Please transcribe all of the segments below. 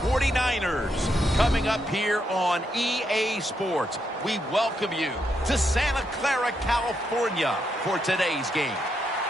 49ers. Coming up here on EA Sports, we welcome you to Santa Clara, California for today's game.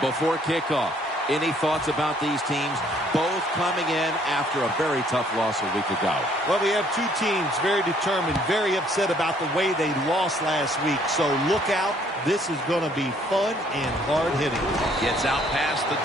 Before kickoff, any thoughts about these teams both coming in after a very tough loss a week ago? Well, we have two teams very determined, very upset about the way they lost last week. So look out. This is going to be fun and hard-hitting. Gets out past the 20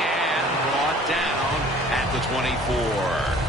and brought down at the 24.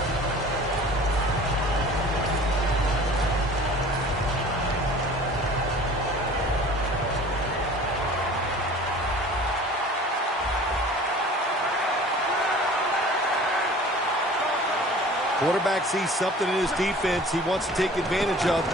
Quarterback sees something in his defense he wants to take advantage of.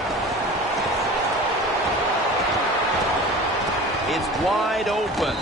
It's wide open.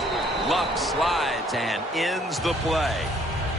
Luck slides and ends the play.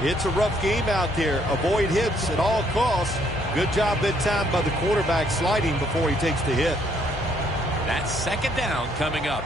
It's a rough game out there. Avoid hits at all costs. Good job that time by the quarterback sliding before he takes the hit. That's second down coming up.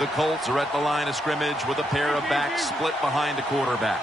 The Colts are at the line of scrimmage with a pair of backs split behind the quarterback.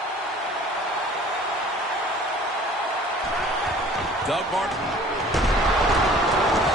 Doug Martin.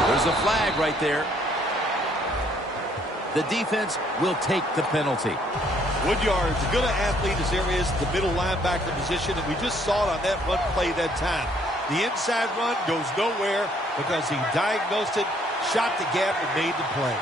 There's a flag right there. The defense will take the penalty. Woodyard, as good an athlete as there is at the middle linebacker position, and we just saw it on that run play that time. The inside run goes nowhere because he diagnosed it, shot the gap, and made the play.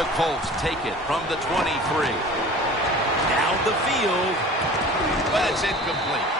The Colts take it from the 23. Down the field, but it's incomplete.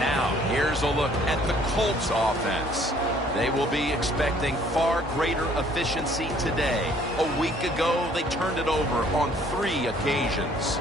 Now, here's a look at the Colts offense. They will be expecting far greater efficiency today. A week ago, they turned it over on 3 occasions.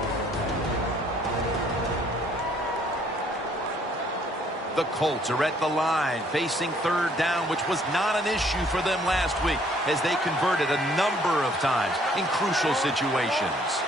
The Colts are at the line, facing third down, which was not an issue for them last week, as they converted a number of times in crucial situations.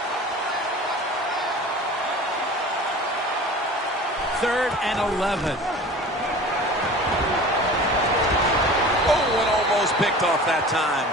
Third and 11. Oh, and almost picked off that time.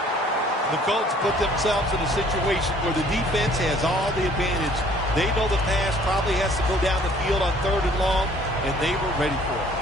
The Colts put themselves in a situation where the defense has all the advantage. They know the pass probably has to go down the field on third and long, and they were ready for it.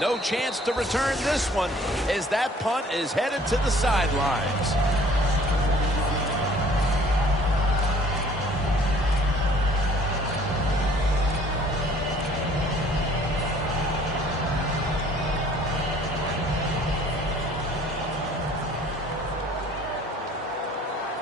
No chance to return this one as that punt is headed to the sidelines.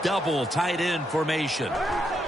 Double tight end formation.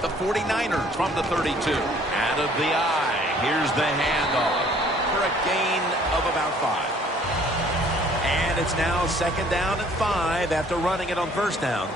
The 49ers from the 32. Out of the eye. Here's the handoff for a gain of about 5. And it's now second down and 5 after running it on first down.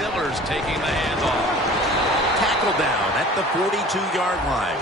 Miller's taking the handoff. Tackle down at the 42-yard line.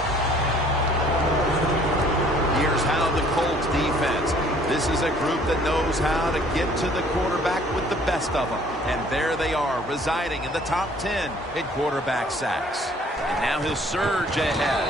Here's how the Colts defense. This is a group that knows how to get to the quarterback with the best of them. And there they are, residing in the top 10 in quarterback sacks. And now he'll surge ahead.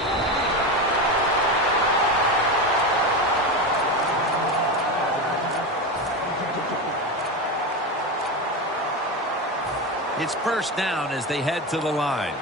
It's first down as they head to the line.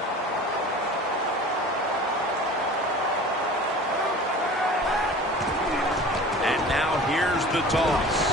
And now here's the toss.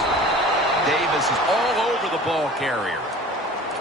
Davis is all over the ball carrier.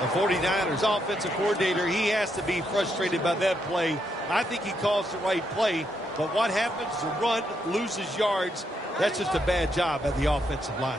The 49ers offensive coordinator, he has to be frustrated by that play. I think he calls the right play, but what happens? The run loses yards. That's just a bad job at the offensive line.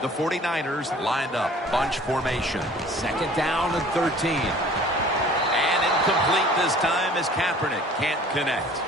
The 49ers lined up, bunch formation. Second down and 13. And incomplete this time as Kaepernick can't connect.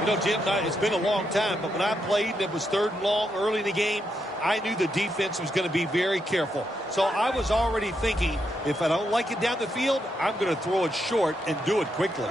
You know, Jim, it's been a long time, but when I played and it was third and long early in the game, I knew the defense was going to be very careful. So I was already thinking, if I don't like it down the field, I'm going to throw it short and do it quickly.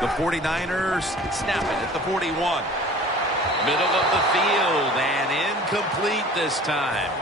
The 49ers snap it at the 41. Middle of the field and incomplete this time.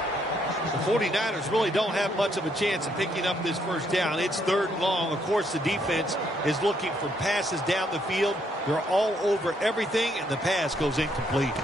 The 49ers really don't have much of a chance of picking up this first down. It's 3rd and long. Of course, the defense is looking for passes down the field. They're all over everything, and the pass goes incomplete.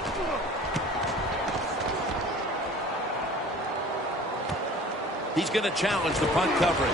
He's going to challenge the punt coverage.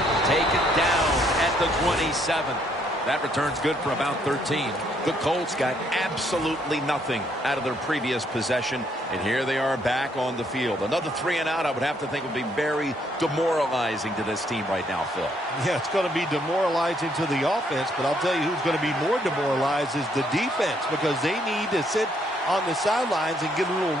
Taken down at the 27. That return's good for about 13. The Colts got absolutely nothing out of their previous possession, and here they are back on the field. Another 3 and out, I would have to think, would be very demoralizing to this team right now, Phil. Yeah, it's going to be demoralizing to the offense, but I'll tell you who's going to be more demoralized is the defense, because they need to sit on the sidelines and get a little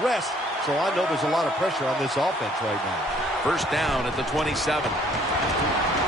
rest. So I know there's a lot of pressure on this offense right now. First down at the 27.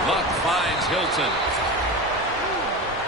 Luck finds Hilton.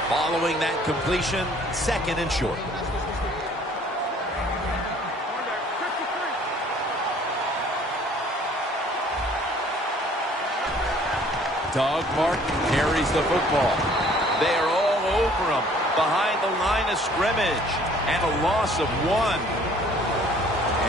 Following that completion, 2nd and short. Doug Martin carries the football. They are all over him behind the line of scrimmage, and a loss of 1.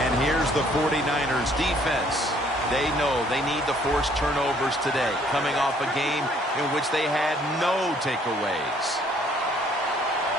And here's the 49ers defense. They know they need to force turnovers today, coming off a game in which they had no takeaways.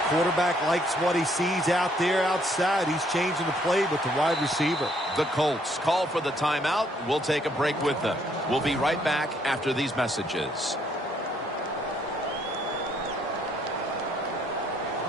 Quarterback likes what he sees out there outside. He's changing the play with the wide receiver. The Colts call for the timeout. We'll take a break with them. We'll be right back after these messages.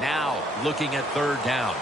Now looking at 3rd down.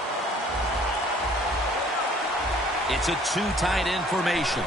It's a 2 tight end formation.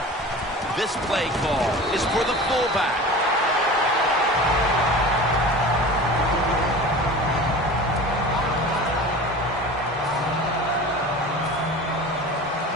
This play call is for the fullback.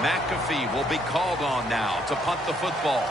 McAfee will be called on now to punt the football.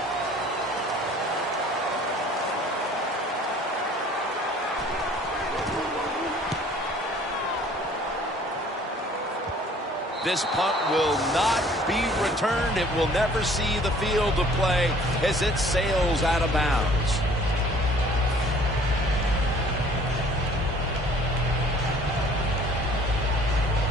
This punt will not be returned. It will never see the field of play as it sails out of bounds.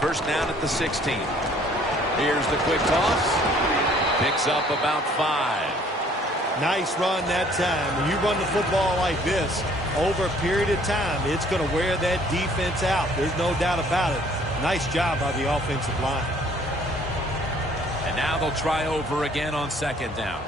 First down at the 16. Here's the quick toss. Picks up about 5. Nice run that time. When you run the football like this, over a period of time, it's going to wear that defense out. There's no doubt about it. Nice job by the offensive line. And now they'll try over again on 2nd down.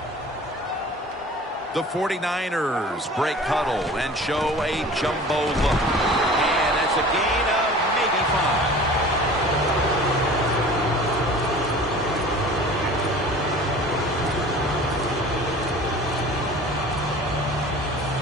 The 49ers break huddle and show a jumbo look. And that's a gain of maybe 5.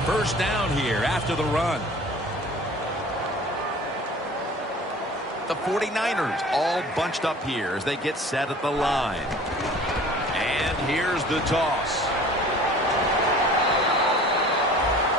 First down here after the run. The 49ers all bunched up here as they get set at the line. And here's the toss.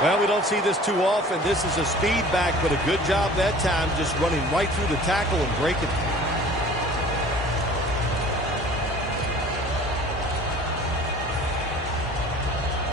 Well, we don't see this too often. This is a speed back, but a good job that time just running right through the tackle and breaking.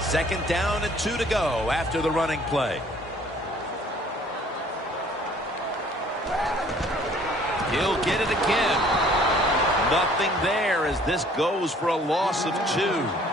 Second down and 2 to go after the running play. He'll get it again. Nothing there as this goes for a loss of 2.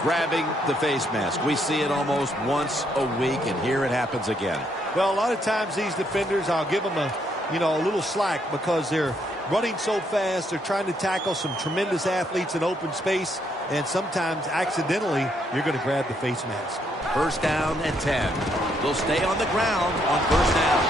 Grabbing the face mask. We see it almost once a week, and here it happens again. Well, a lot of times these defenders, I'll give them a little slack because they're running so fast. They're trying to tackle some tremendous athletes in open space, and sometimes accidentally you're going to grab the face mask. First down and 10. They'll stay on the ground on first down.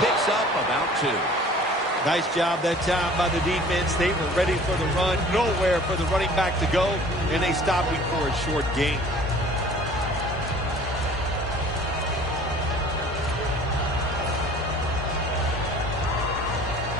Picks up about 2. Nice job that time by the defense. They were ready for the run. Nowhere for the running back to go, and they stopped him for a short gain.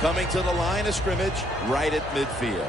Coming to the line of scrimmage right at midfield.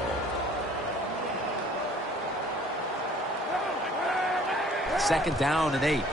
Second down and 8. And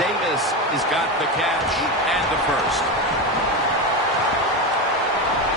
Davis has got the catch and the first.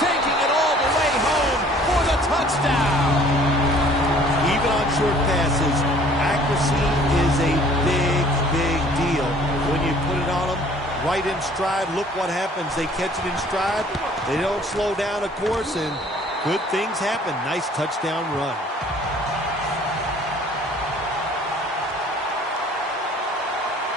Taking it all the way home for the touchdown. Even on short passes, accuracy is right in stride. Look what happens. They catch it in stride. They don't slow down, of course, and good things happen. Nice touchdown run.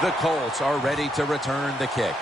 The Colts are ready to return the kick.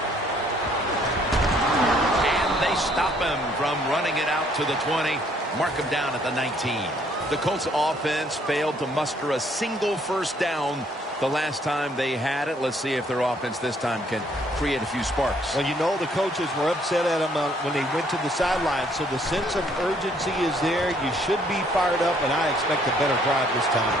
From running it out to the 20, mark him down at the 19. The Colts offense failed to muster a single first down the last time they had it. Let's see if their offense this time can create a few sparks. Well, you know, the coaches were upset at them when they went to the sideline, so the sense of urgency is there. You should be fired up, and I expect a better drive this time.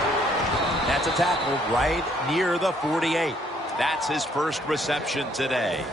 That's a tackle right near the 48. That's his first reception today.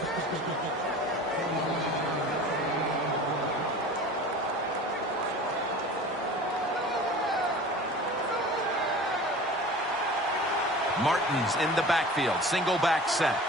Martin's in the backfield. Single back set.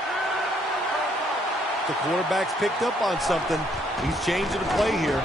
The quarterback's picked up on something. He's changing the play here.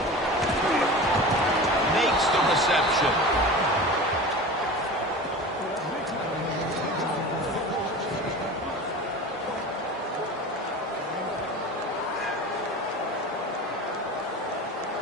Makes the reception.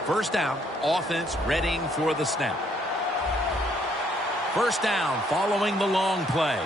First down. Offense readying for the snap. First down following the long play.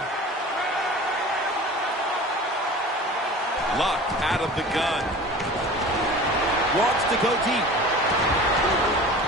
Luck out of the gun. Wants to go deep.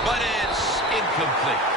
But it's incomplete.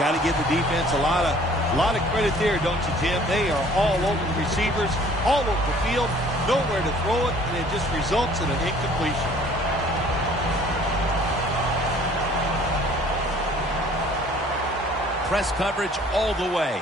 Got to give the defense a lot of credit there, don't you, Jim? They are all over the receivers, all over the field, nowhere to throw it, and it just results in an incompletion. Press coverage all the way.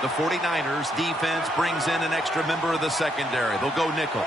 The 49ers defense brings in an extra member of the secondary. They'll go nickel.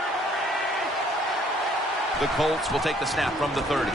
The Colts will take the snap from the 30.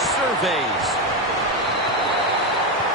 Surveys.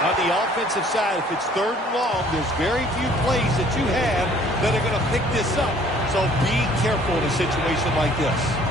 On the offensive side, if it's third and long, there's very few plays that you have that are going to pick this up. So be careful in a situation like this.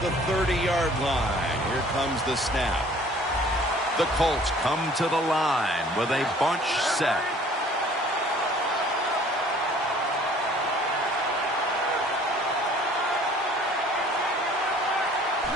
The 30-yard line. Here comes the snap. The Colts come to the line with a bunch set.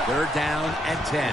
They're down at 10.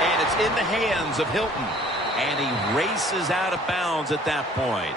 And it's in the hands of Hilton. And he races out of bounds at that point.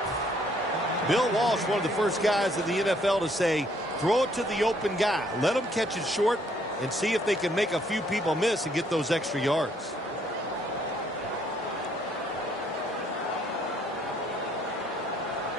Bill Walsh, one of the first guys in the NFL to say, throw it to the open guy. Let him catch it short and see if they can make a few people miss and get those extra yards.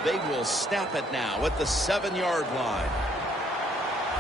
They will snap it now at the 7-yard line.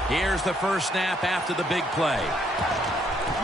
Here's the first snap after the big play.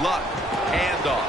Luck, handoff.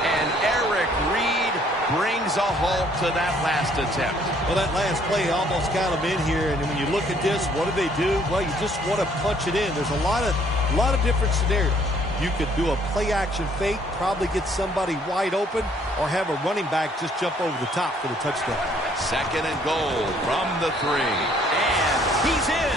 And Eric Reed brings a halt to that last attempt. Well, that last play almost got them in here, and when you look at this, what do they do? Well, you just want to punch it in. There's a lot of different scenarios. You could do a play-action fake, probably get somebody wide open, or have a running back just jump over the top for the touchdown. Second and goal from the 3. And he's in.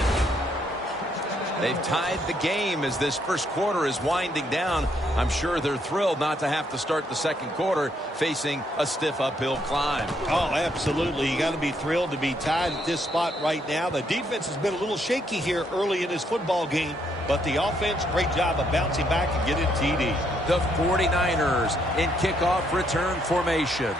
They've tied the game as this first quarter is winding down. I'm sure they're thrilled not to have to start the second quarter facing a stiff uphill climb. Oh, absolutely. You got to be thrilled to be tied at this spot right now. The defense has been a little shaky here early in this football game, but the offense, great job of bouncing back and getting TD. The 49ers in kickoff return formation.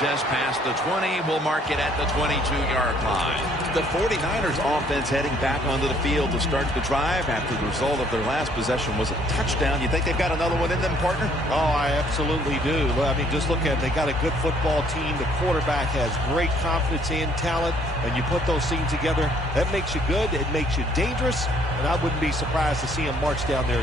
Just past the 20, will mark it at the 22-yard line. The 49ers offense heading back onto the field to start the drive after the result of their last possession was a touchdown. You think they've got another one in them, partner? Oh, I absolutely do. I mean, just look at it. They got a good football team. The quarterback has great confidence and talent, and you put those things together, that makes you good. It makes you dangerous, and I wouldn't be surprised to see him march down there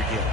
again.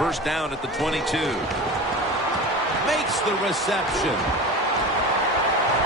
First down at the 22. Makes the reception.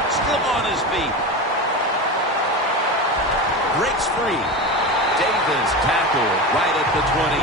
Still on his feet. Breaks free. Davis tackled right at the 28.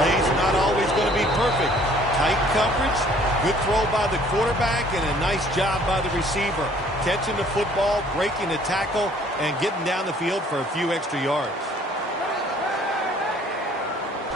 Plays are not always going to be perfect. Tight coverage, good throw by the quarterback, and a nice job by the receiver. Catching the football, breaking the tackle, and getting down the field for a few extra yards.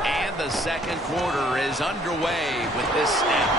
And the second quarter is underway with this snap.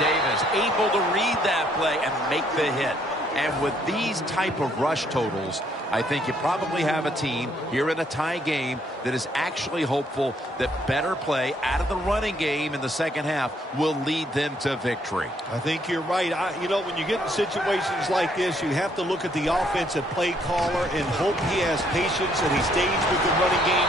Davis able to read that play and make the hit. And with these type of rush totals, I think you probably have a team here in a tie game that is actually hopeful that better play out of the running game in the second half will lead them to victory. I think you're right. You know, when you get in situations like this, you have to look at the offensive play caller and hope he has patience and he stays with the running game.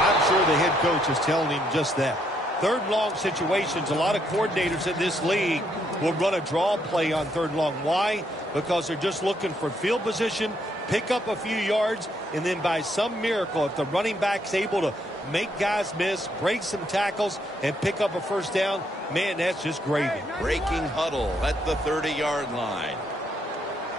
I'm sure the head coach is telling him just that. Third and long situations, a lot of coordinators in this league will run a draw play on third and long. Why? Because they're just looking for field position, pick up a few yards, and then by some miracle, if the running back's able to make guys miss, break some tackles, and pick up a first down, man, that's just gravy. Breaking huddle at the 30-yard line.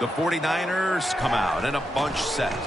The 49ers come out in a bunch set. Two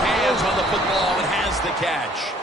hands on the football and has the catch.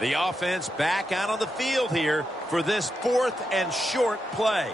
The offense back out on the field here for this 4th and short play.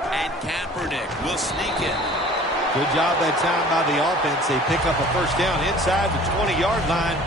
And Kaepernick will sneak in. Good job that time by the offense. They pick up a first down inside the 20-yard line.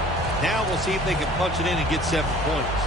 Now we'll see if they can punch it in and get 7 points.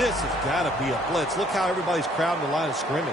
This has got to be a blitz. Look how everybody's crowding the line of scrimmage.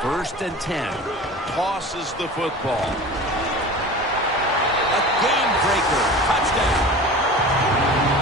First and 10. Tosses the football. A game breaker. Touchdown.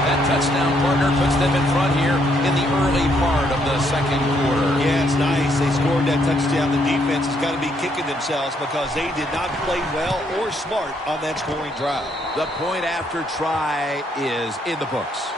That touchdown partner puts them in front here in the early part of the second quarter. Yeah, it's nice. They scored that touchdown. The defense has got to be kicking themselves because they did not play well or smart on that scoring drive. The point after try is in the books.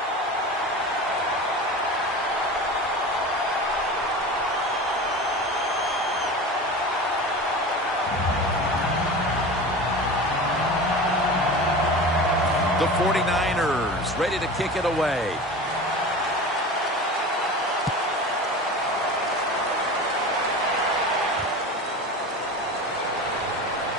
The 49ers ready to kick it away.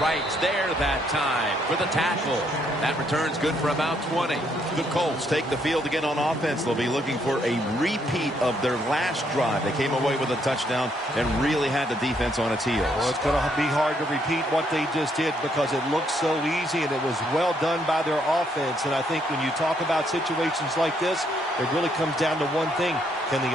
Right there that time for the tackle. That return's good for about 20. The Colts take the field again on offense. They'll be looking for a repeat of their last drive. They came away with a touchdown and really had the defense on its heels. Well, it's going to be hard to repeat what they just did because it looks so easy and it was well done by their offense. And I think when you talk about situations like this, it really comes down to one thing. Can the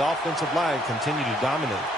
offensive line continue to dominate?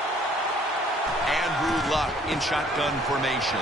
Andrew Luck in shotgun formation.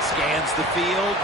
Scans the field.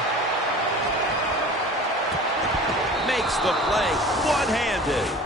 Makes the play one-handed.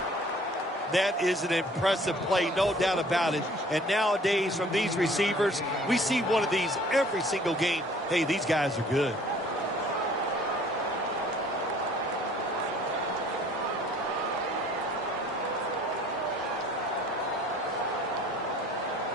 That is an impressive play, no doubt about it. And nowadays, from these receivers, we see one of these every single game. Hey, these guys are good.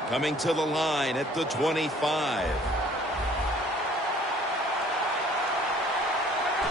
Coming to the line at the 25.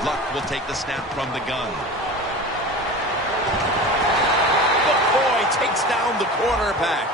Luck will take the snap from the gun. McCoy takes down the quarterback.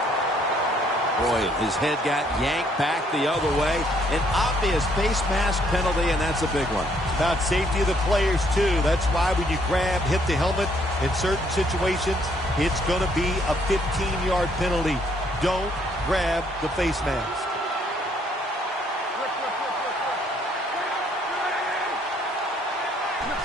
Boy, his head got yanked back the other way. An obvious face mask penalty, and that's a big one. It's about safety of the players, too. That's why when you grab, hit the helmet in certain situations, it's going to be a 15-yard penalty. Don't grab the face mask.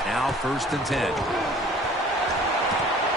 Now 1st and 10.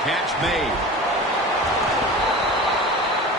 Catch made.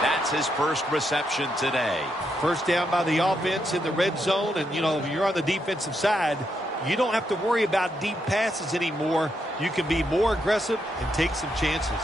That's his first reception today. First down by the offense in the red zone. And, you know, if you're on the defensive side, you don't have to worry about deep passes anymore. You can be more aggressive and take some chances.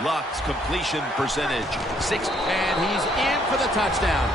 Luck's completion percentage, 6, and he's in for the touchdown.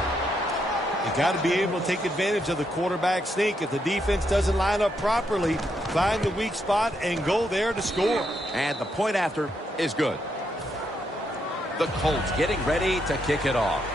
You got to be able to take advantage of the quarterback sneak. If the defense doesn't line up properly, find the weak spot and go there to score. And the point after is good. The Colts getting ready to kick it off.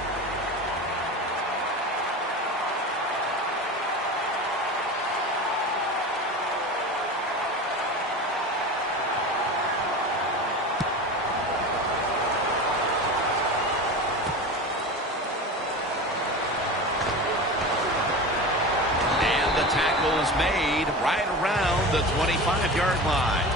Made right around the 25-yard line.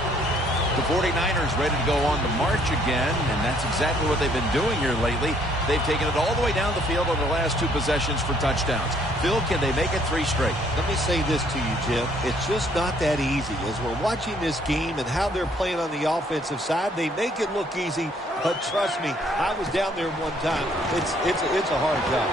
The 49ers ready to go on the march again, and that's exactly what they've been doing here lately. They've taken it all the way down the field on the last 2 possessions for touchdowns. Phil, can they make it 3 straight? Let me say this to you, Jim. It's just not that easy. As we're watching this game and how they're playing on the offensive side, they make it look easy, but trust me, I was down there one time. It's a hard job.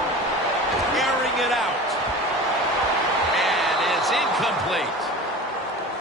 Airing it out. Incomplete.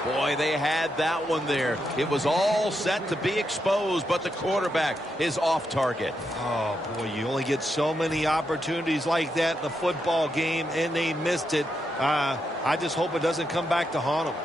Boy, they had that one there. It was all set to be exposed, but the quarterback is off target. Oh, boy, you only get so many opportunities like that in the football game, and they missed it. I just hope it doesn't come back to haunt them.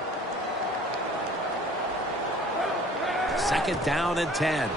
2nd down and 10.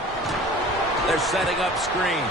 They're setting up screen.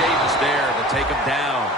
Davis there to take him down.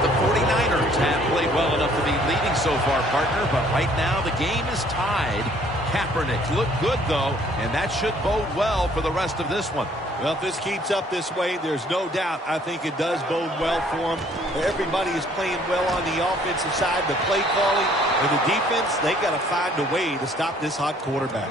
The 49ers have played well enough to be leading so far, partner, but right now the game is tied. Kaepernick looked good, though, and that should bode well for the rest of this one. Well, if this keeps up this way, there's no doubt I think it does bode well for them. Everybody is playing well on the offensive side, the play calling, and the defense, they got to find a way to stop this hot quarterback.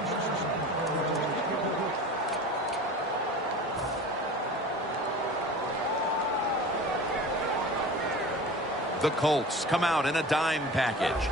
The Colts come out in a dime package.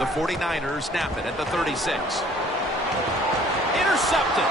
The 49ers snap it at the 36. Intercepted.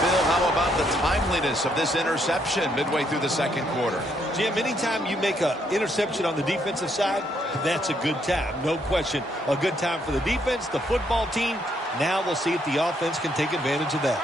Bill, how about the timeliness of this interception midway through the 2nd quarter? Jim, anytime you make an interception on the defensive side, that's a good time. No question. A good time for the defense, the football team. Now we'll see if the offense can take advantage of that.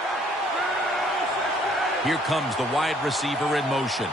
Here comes the wide receiver in motion.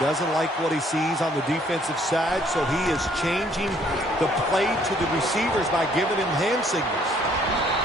Doesn't like what he sees on the defensive side, so he is changing the play to the receivers by giving him hand signals.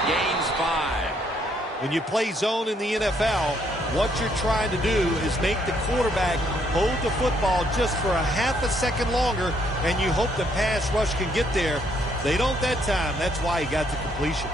Gains 5. When you play zone in the NFL, what you're trying to do is make the quarterback hold the football just for a half a second longer, and you hope the pass rush can get there. They don't that time. That's why he got the completion.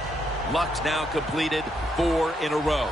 Luck's now completed 4 in a row.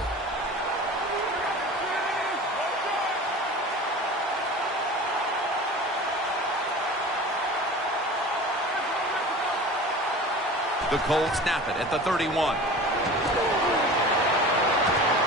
The Colts snap it at the 31.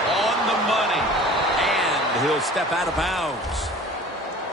On the money. And he'll step out of bounds.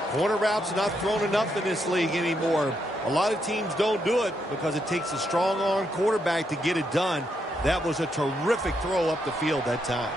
Corner routes not thrown enough in this league anymore. A lot of teams don't do it because it takes a strong arm quarterback to get it done. That was a terrific throw up the field that time.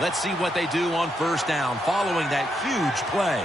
Let's see what they do on 1st down following that huge play.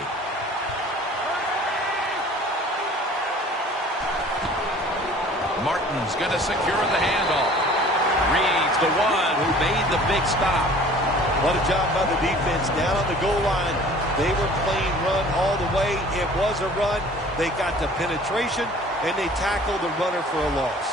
Martin's going to secure the handoff. Reed's the one who made the big stop. What a job by the defense down on the goal line. They were playing run all the way. It was a run. They got the penetration, and they tackled the runner for a loss.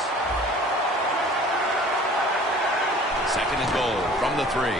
2nd and goal from the 3.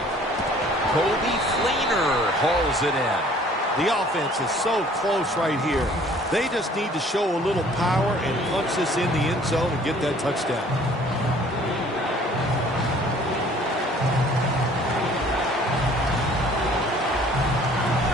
Kobe Fleener hauls it in. The offense is so close right here. They just need to show a little power and punch this in the end zone and get that touchdown.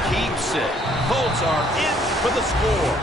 Keeps it. Colts are in for the score.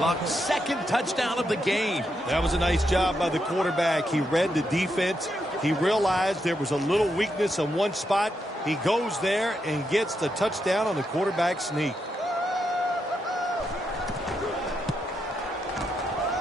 Luck's 2nd touchdown of the game. That was a nice job by the quarterback. He read the defense. He realized there was a little weakness on one spot. He goes there and gets the touchdown on the quarterback sneak.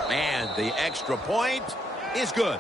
And the extra point is good.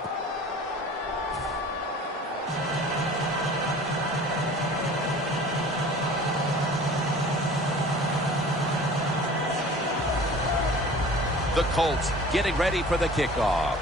The Colts getting ready for the kickoff.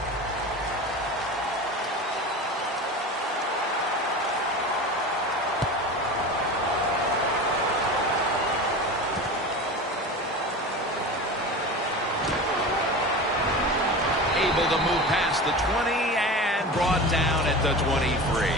brought down at the 23.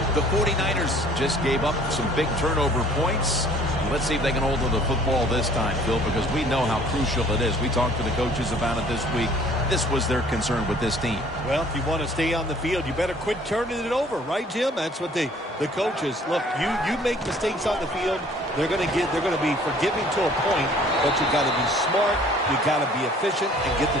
The 49ers just gave up some big turnover points. Let's see if they can hold on to the football this time, Phil, because we know how crucial it is. We talked to the coaches about it this week. This was their concern with this team. Well, if you want to stay on the field, you better quit turning it over, right, Jim? That's what the coaches look. You make mistakes on the field, they're going to be forgiving to a point, but you got to be smart, you got to be efficient, and get the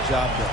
job done.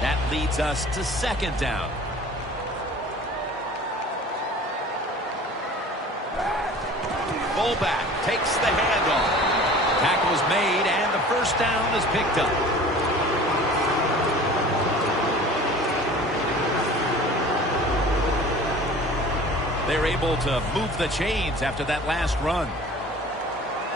That leads us to second down. Fullback takes the handoff. Tackle is made, and the first down is picked up. They're able to move the chains after that last run.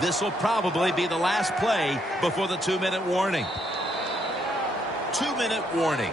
This will probably be the last play before the 2-minute warning. 2-minute warning.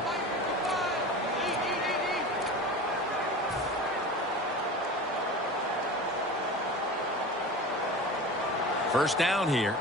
First down here.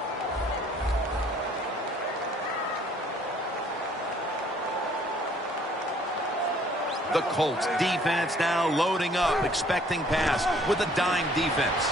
The Colts defense now loading up, expecting pass with a dime defense.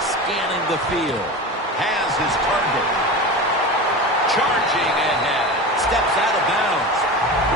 Scanning the field. Has his target. Charging ahead. Steps out of bounds.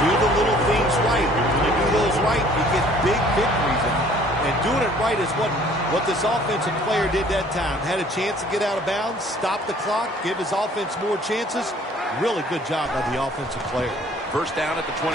Do the little things right. When you do those right, you get big victories. And doing it right is what this offensive player did that time. Had a chance to get out of bounds, stop the clock, give his offense more chances. Really good job by the offensive player. First down at the 28.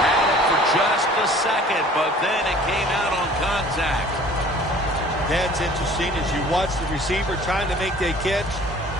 Had it for just a second, but then it came out on contact. That's interesting. As you watch the receiver trying to make that catch,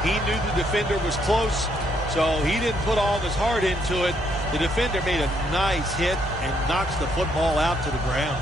he knew the defender was close, so he didn't put all his heart into it. The defender made a nice hit and knocks the football out to the ground.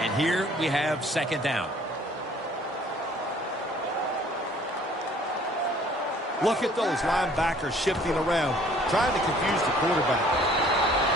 And here we have second down. Look at those linebackers shifting around, trying to confuse the quarterback.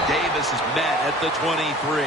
Davis is met at the 23.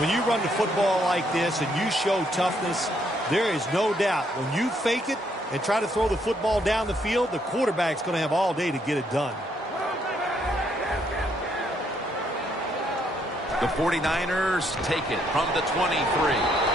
When you run the football like this and you show toughness, there is no doubt when you fake it and try to throw the football down the field, the quarterback's going to have all day to get it done. The 49ers take it from the 23.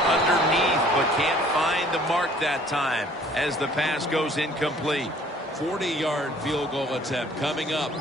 Underneath, but can't find the mark that time as the pass goes incomplete. 40-yard field goal attempt coming up.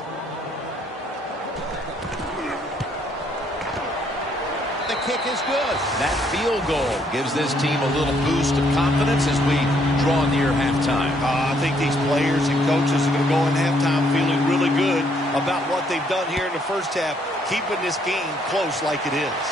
The kick is good. That field goal gives this team a little boost of confidence as we draw near halftime. I think these players and coaches are going to go in halftime feeling really good about what they've done here in the first half, keeping this game close like it is.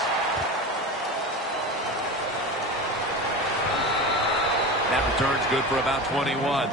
That return's good for about 21.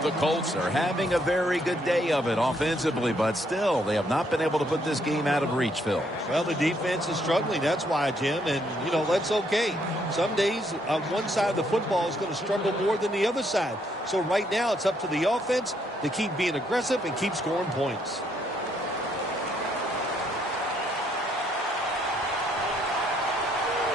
The Colts are having a very good day of it offensively, but still, they have not been able to put this game out of reach, Phil. Well, the defense is struggling. That's why, Jim. And, you know, that's okay. Some days, one side of the football is going to struggle more than the other side. So right now, it's up to the offense to keep being aggressive and keep scoring points.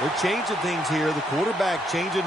They're changing things here. The quarterback changing.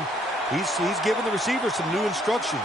He's giving the receiver some new instructions.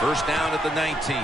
First down at the 19.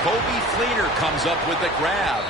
Kobe Fleener comes up with the grab.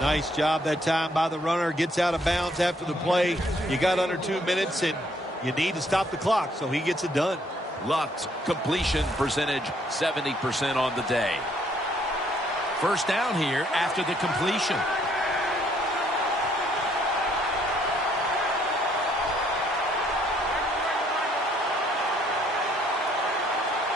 Nice job that time by the runner. Gets out of bounds after the play. You got under 2 minutes, and you need to stop the clock, so he gets it done. Luck's completion percentage 70% on the day. First down here after the completion.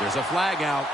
There's a flag out.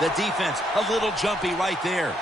The defense a little jumpy right there.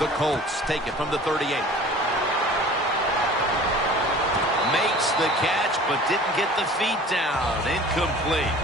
The Colts take it from the 38. Makes the catch, but didn't get the feet down. Incomplete.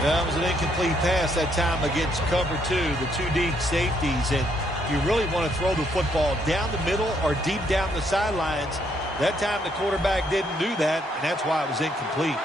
That was an incomplete pass that time against cover two, the two deep safeties. And if you really want to throw the football down the middle or deep down the sidelines, that time the quarterback didn't do that, and that's why it was incomplete.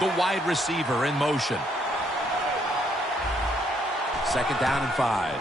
The wide receiver in motion. 2nd down and 5.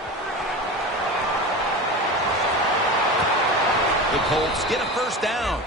The Colts get a first down.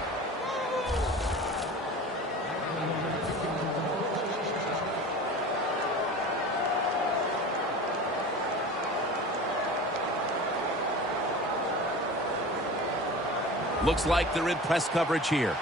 Looks like they're in press coverage here.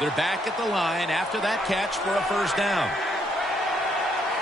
They're back at the line after that catch for a first down.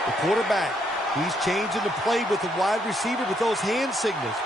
The quarterback, he's changing the play with the wide receiver with those hand signals.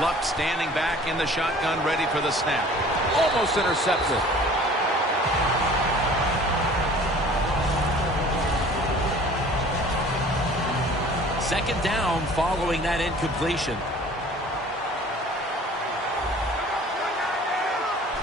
Luck standing back in the shotgun, ready for the snap. Almost intercepted. Second down following that incompletion.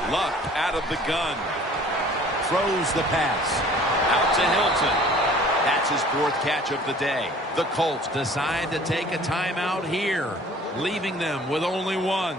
Luck out of the gun. Throws the pass. Out to Hilton. That's his 4th catch of the day. The Colts decide to take a timeout here, leaving them with only one.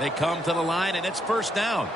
They come to the line, and it's first down.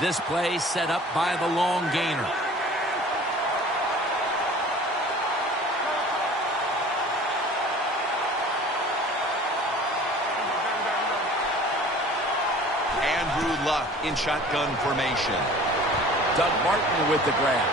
This play set up by the long gainer. Luck in shotgun formation. Doug Martin with the grab.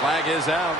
Flag is out.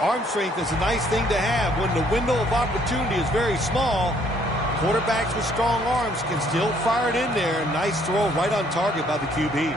Arm strength is a nice thing to have when the window of opportunity is very small. Quarterbacks with strong arms can still fire it in there. Nice throw right on target by the QB.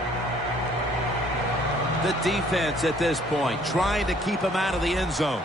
The defense at this point trying to keep him out of the end zone.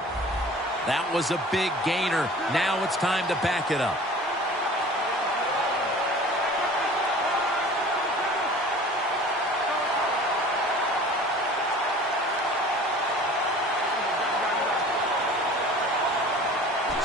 That was a big gainer. Now it's time to back it up.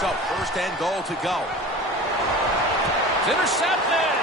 So 1st and goal to go. It's intercepted.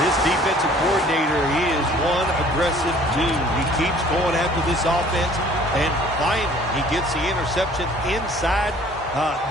This defensive coordinator, he is one aggressive dude. He keeps going after this offense, and finally he gets the interception inside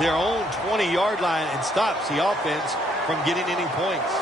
their own 20-yard line and stops the offense from getting any points.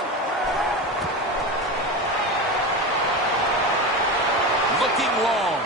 Looking long.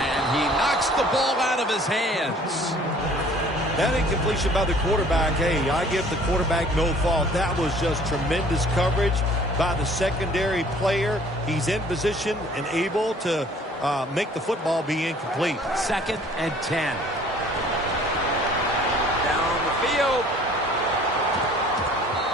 And he knocks the ball out of his hands. That incompletion by the quarterback, hey, I give the quarterback no fault. That was just tremendous coverage by the secondary player. He's in position and able to make the football be incomplete. 2nd and 10. Down the field.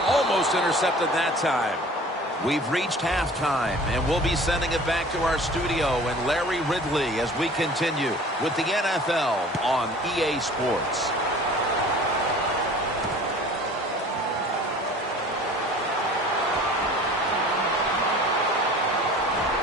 Almost intercepted that time. We've reached halftime, and we'll be sending it back to our studio and Larry Ridley as we continue with the NFL on EA Sports.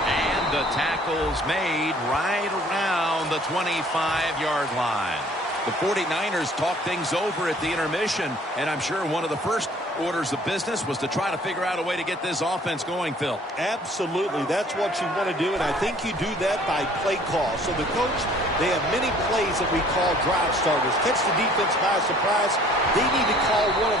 And the tackle's made right around the 25-yard line. The 49ers talked things over at the intermission, and I'm sure one of the first orders of business was to try to figure out a way to get this offense going, Phil. Absolutely. That's what you want to do, and I think you do that by play call. So the coach, they have many plays that we call drive starters. Catch the defense by surprise. They need to call one of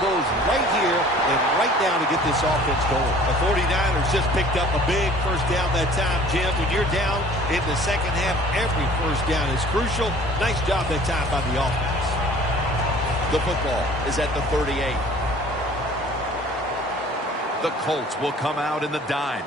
those right here and right now to get this offense going. The 49ers just picked up a big first down that time, Jim. When you're down in the second half, every first down is crucial. Nice job that time by the offense. The football is at the 38. The Colts will come out in the dime.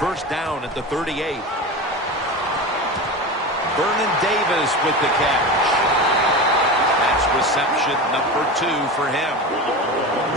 First down at the 38. Vernon Davis with the catch. That's reception number 2 for him.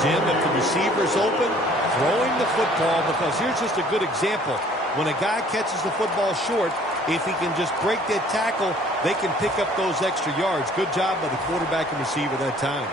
Jim, if the receiver's open, throwing the football, because here's just a good example. when a guy catches the football short, if he can just break that tackle, they can pick up those extra yards. Good job by the quarterback and receiver that time.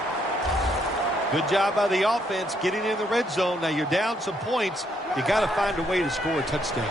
Good job by the offense getting in the red zone. Now you're down some points. You got to find a way to score a touchdown.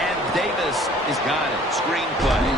And Davis has got it. Screenplay.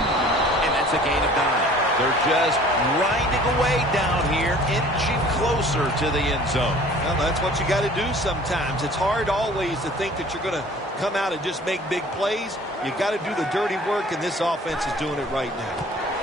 And that's a gain of 9. They're just grinding away down here, inching closer to the end zone. Well, that's what you got to do sometimes. It's hard always to think that you're going to come out and just make big plays. You got to do the dirty work, and this offense is doing it right now.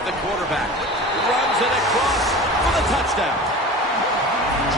The quarterback runs it across for the touchdown.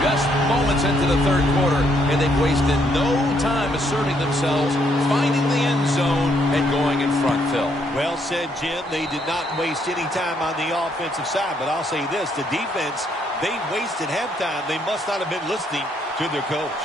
Just moments into the third quarter, and they've wasted no time asserting themselves, finding the end zone, and going in front, Phil. Well said, Jim. They did not waste any time on the offensive side, but I'll say this, the defense, they wasted halftime. They must not have been listening to their coach.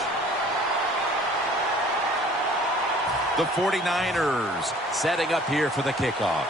The 49ers setting up here for the kickoff.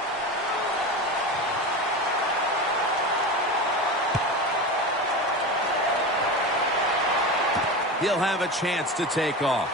He'll have a chance to take off.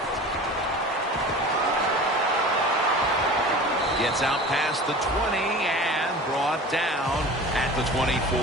Gets out past the 20 and brought down at the 24.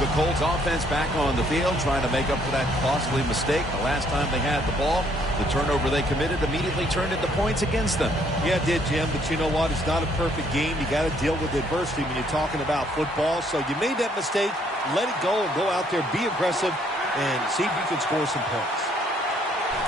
The Colts offense back on the field trying to make up for that costly mistake the last time they had the ball. The turnover they committed immediately turned into points against them. Yeah, it did, Jim, but you know what? It's not a perfect game. You got to deal with adversity when you're talking about football. So you made that mistake, let it go and go out there, be aggressive, and see if you can score some points.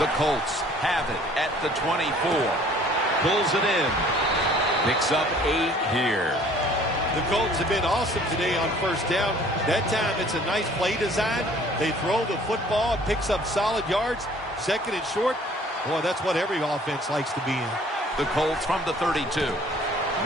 The Colts have it at the 24. Pulls it in. Picks up 8 here. The Colts have been awesome today on first down. That time it's a nice play design. They throw the football, it picks up solid yards. Second and short. Boy, that's what every offense likes to be in. The Colts from the 32.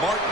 Martin.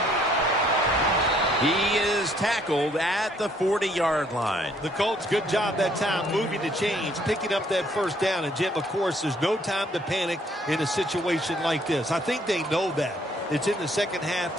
He is tackled at the 40-yard line. The Colts, good job that time moving the chains, picking up that first down. And, Jim, of course, there's no time to panic in a situation like this. I think they know that. It's in the second half.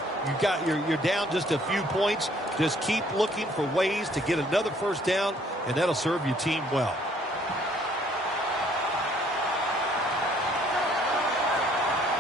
You're down just a few points. Just keep looking for ways to get another first down, and that'll serve your team well.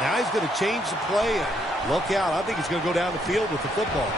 Now he's going to change the play. And look out. I think he's going to go down the field with the football.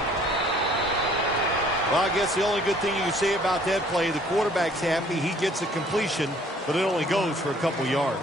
Well, I guess the only good thing you can say about that play, the quarterback's happy. He gets a completion, but it only goes for a couple yards.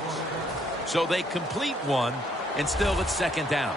So they complete one, and still it's second down.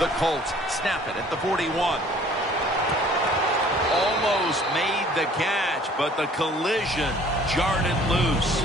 The Colts snap it at the 41. Almost made the catch, but the collision jarred it loose.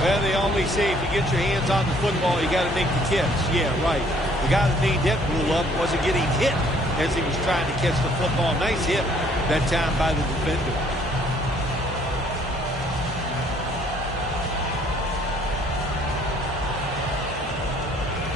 Well, they always say if you get your hands on the football, you got to make the catch. Yeah, right. The guy that made that rule up wasn't getting hit as he was trying to catch the football. Nice hit that time by the defender.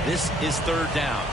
This is third down.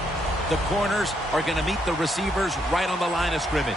The corners are going to meet the receivers right on the line of scrimmage.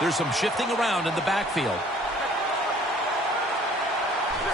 There's some shifting around in the backfield.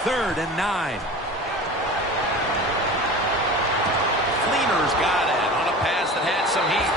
3rd and 9. Fleener's got it on a pass that had some heat.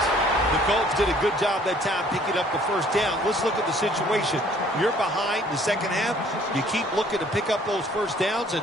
The Colts did a good job that time picking up the first down. Let's look at the situation. You're behind the second half. You keep looking to pick up those first downs, and,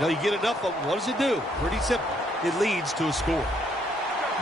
you get enough of them. What does it do? Pretty simple. It leads to a score.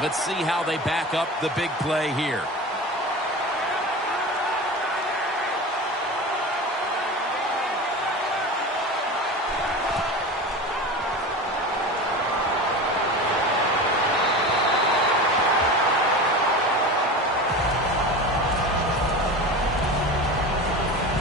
Let's see how they back up the big play here.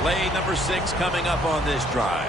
Play number 6 coming up on this drive.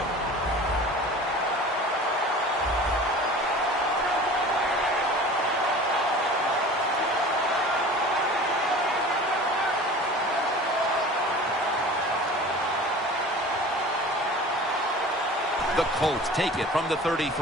The Colts take it from the 33.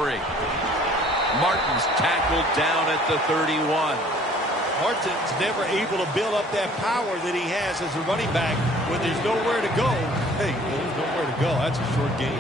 Martin's tackled down at the 31. Martin's never able to build up that power that he has as a running back when there's nowhere to go. Hey, there's nowhere to go. That's a short game.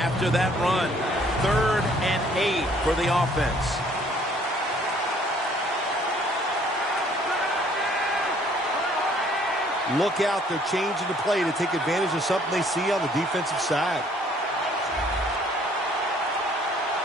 After that run, 3rd and 8 for the offense. Look out, they're changing the play to take advantage of something they see on the defensive side.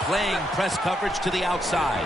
Playing press coverage to the outside.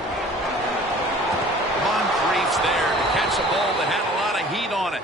Moncrief's there to catch a ball that had a lot of heat on it.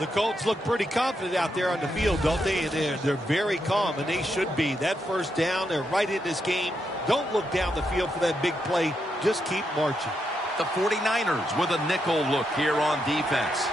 The Colts look pretty confident out there on the field, don't they? And they're very calm, and they should be. That first down, they're right in this game. Don't look down the field for that big play. Just keep marching. The 49ers with a nickel look here on defense.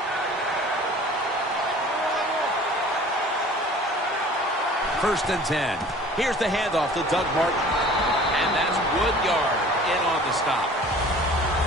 First and 10. Here's the handoff to Doug Martin. And that's Woodyard in on the stop.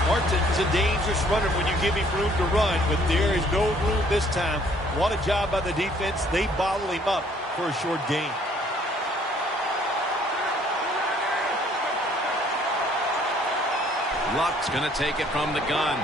Martin's a dangerous runner when you give him room to run, but there is no room this time. What a job by the defense. They bottle him up for a short gain. Luck's going to take it from the gun.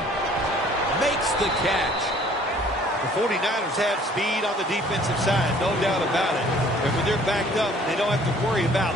Makes the catch. The 49ers have speed on the defensive side, no doubt about it. And when they're backed up, they don't have to worry about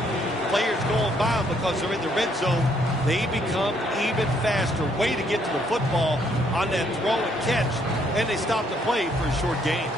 players going by them because they're in the red zone. They become even faster. Way to get to the football on that throw and catch. And they stop the play for a short gain.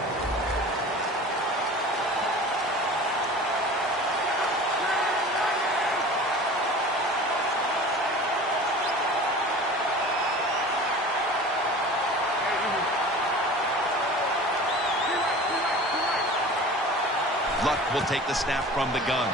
Luck will take the snap from the gun.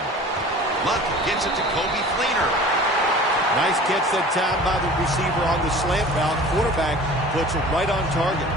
Luck gets it to Kobe Fleener. Nice catch that time by the receiver on the slant route. Quarterback puts it right on target.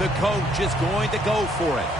The coach is going to go for it.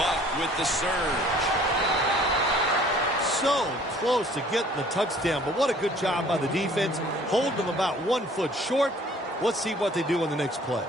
Luck with the surge. So close to getting the touchdown, but what a good job by the defense. Hold them about 1 foot short. Let's see what they do on the next play.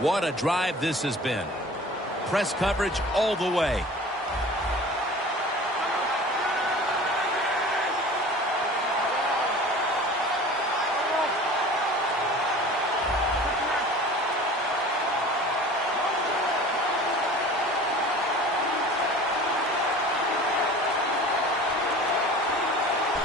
What a drive this has been. Press coverage all the way.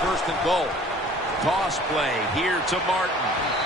First and goal. Toss play here to Martin.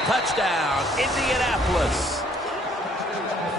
Touchdown, Indianapolis.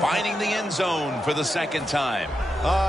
Finding the end zone for the second time.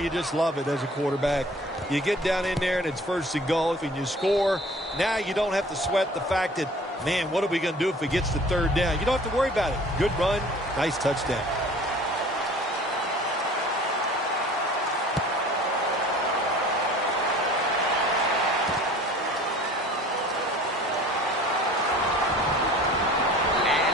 You just love it as a quarterback. You get down in there and it's first and goal and you score. Now you don't have to sweat the fact that, man, what are we going to do if it gets to third down? You don't have to worry about it. Good run, nice touchdown.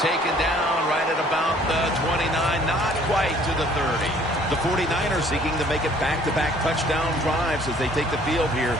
Taken down right at about the 29, not quite to the 30. The 49ers seeking to make it back-to-back touchdown drives as they take the field here.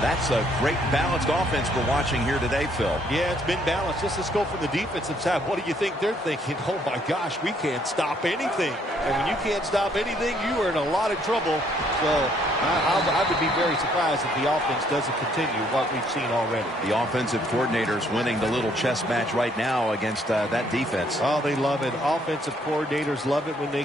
That's a great balanced offense we're watching here today, Phil. Yeah, it's been balanced. Let's go from the defensive side. What do you think they're thinking? Oh, my gosh, we can't stop anything. And when you can't stop anything, you are in a lot of trouble. So I would be very surprised if the offense doesn't continue what we've seen already. The offensive coordinator's winning the little chess match right now against that defense. Oh, they love it. Offensive coordinators love it when they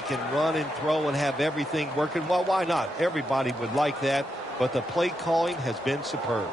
can run and throw and have everything working. Well, why not? Everybody would like that. But the play calling has been superb.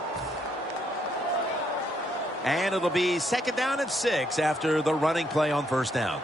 And it'll be second down and 6 after the running play on first down.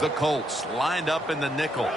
The Colts lined up in the nickel. And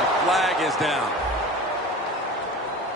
a flag is down.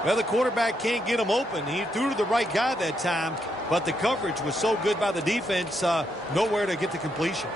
Well, the quarterback can't get him open. He threw to the right guy that time, but the coverage was so good by the defense, nowhere to get the completion.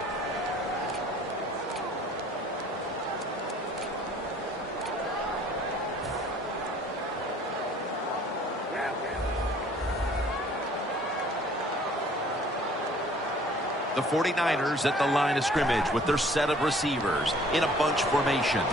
The 49ers at the line of scrimmage with their set of receivers in a bunch formation.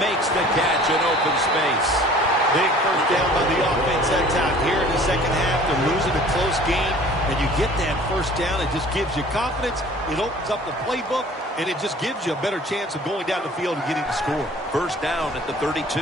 Makes the catch in open space. Big first down by the offense that time. Here in the second half, they're losing a close game, and you get that first down. It just gives you confidence. It opens up the playbook, and it just gives you a better chance of going down the field and getting the score. First down at the 32.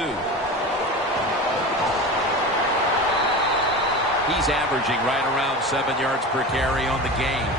He's averaging right around 7 yards per carry on the game.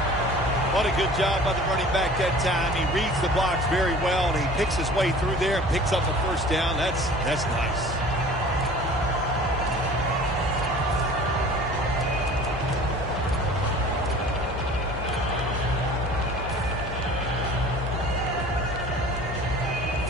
What a good job by the running back that time. He reads the blocks very well, and he picks his way through there and picks up a first down. That's nice.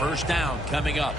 First down coming up.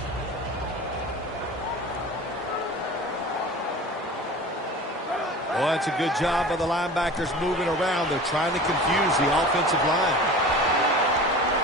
Well, that's a good job by the linebackers moving around. They're trying to confuse the offensive line.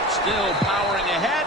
Still powering ahead.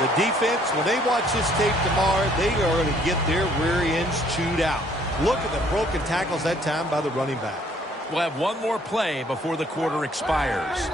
The defense, when they watch this tape tomorrow, they are going to get their rear ends chewed out. Look at the broken tackles that time by the running back. We'll have one more play before the quarter expires.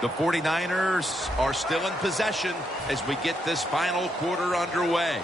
The 49ers are still in possession as we get this final quarter underway.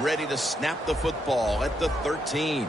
Ready to snap the football at the 13.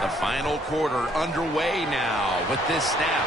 The final quarter underway now with this snap.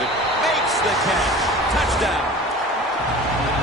Makes the catch. Touchdown.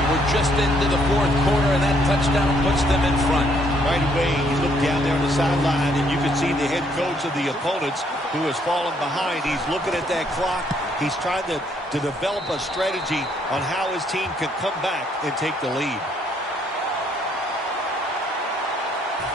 We're just into the fourth quarter, and that touchdown puts them in front. Right away, he looked down there on the sideline, and you can see the head coach of the opponents who has fallen behind. He's looking at that clock. He's trying to develop a strategy on how his team can come back and take the lead.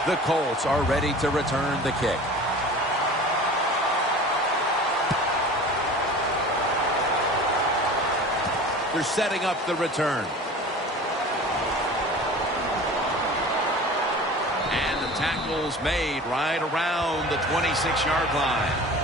The Colts are ready to return the kick. They're setting up the return. And the tackle's made right around the 26-yard line.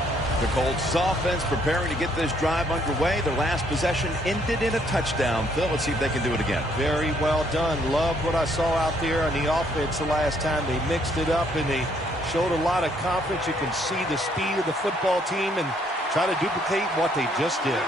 The Colts offense preparing to get this drive underway. Their last possession ended in a touchdown. Phil, let's see if they can do it again. Very well done. Love what I saw out there on the offense the last time. They mixed it up, and they showed a lot of confidence. You can see the speed of the football team and try to duplicate what they just did.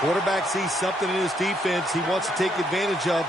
Quarterback sees something in his defense he wants to take advantage of.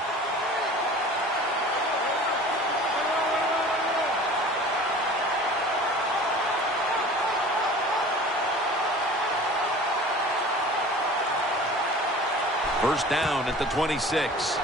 First down at the 26.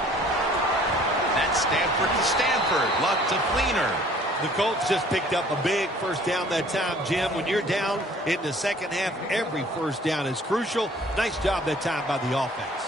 That's Stanford to Stanford. Luck to Fleener. The Colts just picked up a big first down that time, Jim. When you're down in the second half, every first down is crucial. Nice job that time by the offense.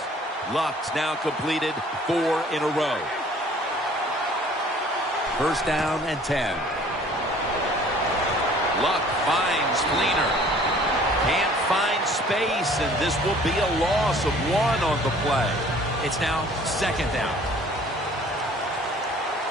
Luck's now completed 4 in a row. First down and 10. Luck finds Fleener. Can't find space, and this will be a loss of 1 on the play. It's now second down.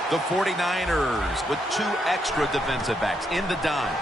The 49ers with 2 extra defensive backs in the dime.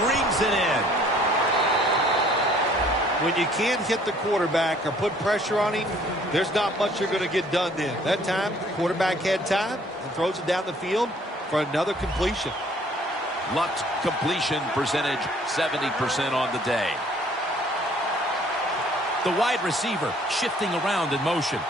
Brings it in. When you can't hit the quarterback or put pressure on him, there's not much you're going to get done then. That time, quarterback had time and throws it down the field for another completion. Luck's completion percentage 70% on the day. The wide receiver shifting around in motion.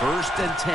First and 10.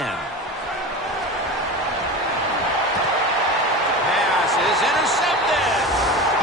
Pass is intercepted.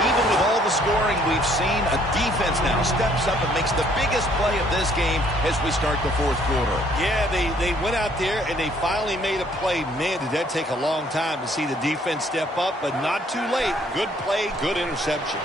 Even with all the scoring we've seen, a defense now steps up and makes the biggest play of this game as we start the fourth quarter. Yeah, they went out there and they finally made a play. Man, did that take a long time to see the defense step up, but not too late. Good play, good interception.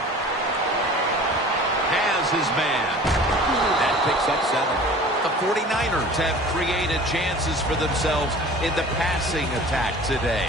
Has his man. That picks up 7. The 49ers have created chances for themselves in the passing attack today.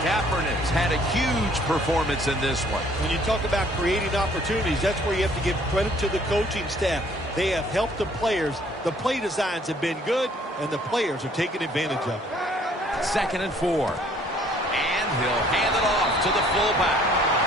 Kaepernick's had a huge performance in this one. When you talk about creating opportunities, that's where you have to give credit to the coaching staff. They have helped the players. The play designs have been good, and the players are taking advantage of it. Second and 4. And he'll hand it off to the fullback.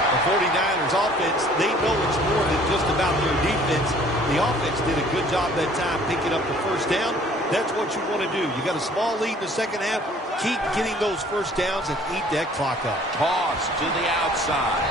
The 49ers offense, they know it's more than just about their defense. The offense did a good job that time picking up the first down. That's what you want to do. You got a small lead in the second half. Keep getting those first downs and eat that clock up. Toss to the outside.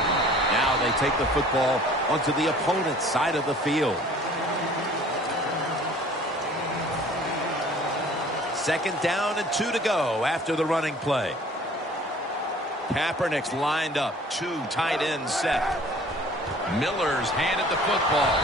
Now they take the football onto the opponent's side of the field. 2nd down and 2 to go after the running play. Kaepernick's lined up. 2 tight ends set. Miller's handed the football.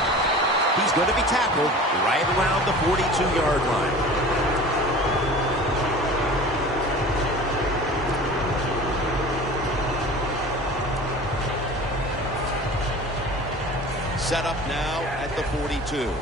He's going to be tackled right around the 42-yard line. Set up now at the 42.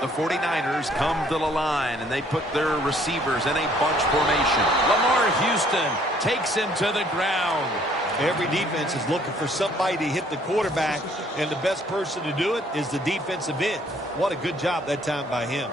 The 49ers come to the line, and they put their receivers in a bunch formation. Lamar Houston takes him to the ground. Every defense is looking for somebody to hit the quarterback, and the best person to do it is the defensive end. What a good job that time by him.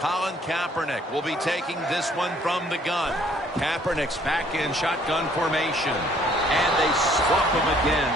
Colin Kaepernick will be taking this one from the gun. Kaepernick's back in shotgun formation, and they swap him again.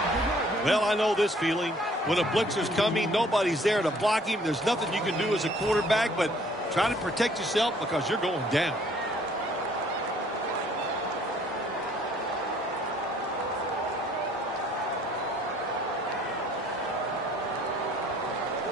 Well, I know this feeling. When a blitzer's coming, nobody's there to block him. There's nothing you can do as a quarterback, but try to protect yourself because you're going down.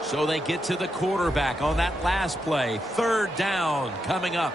So they get to the quarterback on that last play. 3rd down coming up.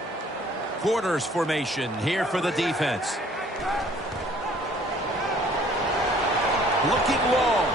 Quarters formation here for the defense. Looking long.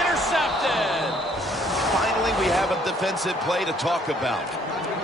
Intercepted. Finally, we have a defensive play to talk about.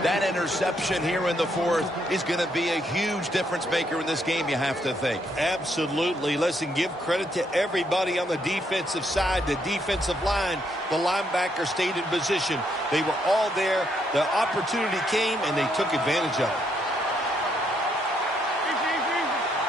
That interception here in the 4th is going to be a huge difference maker in this game, you have to think. Absolutely. Listen, give credit to everybody on the defensive side, the defensive line. The linebacker stayed in position. They were all there. The opportunity came, and they took advantage of it.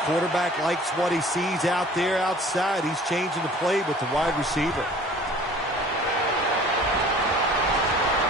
Quarterback likes what he sees out there outside. He's changing the play with the wide receiver.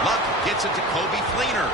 Luck gets it to Kobe Fleener.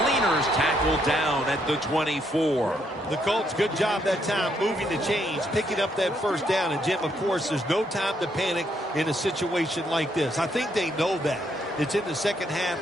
Fleener's tackled down at the 24. The Colts, good job that time moving the chains, picking up that 1st down. And, Jim, of course, there's no time to panic in a situation like this. I think they know that. It's in the 2nd half.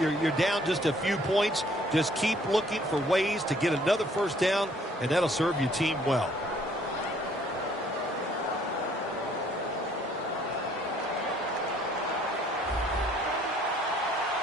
You're down just a few points. Just keep looking for ways to get another 1st down, and that'll serve your team well.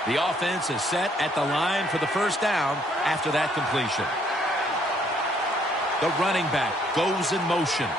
The offense is set at the line for the 1st down after that completion. The running back goes in motion.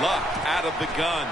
Luck out of the gun.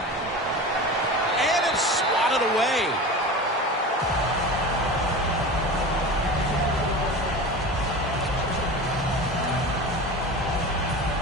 And it's swatted away.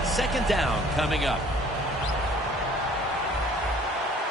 Second down coming up.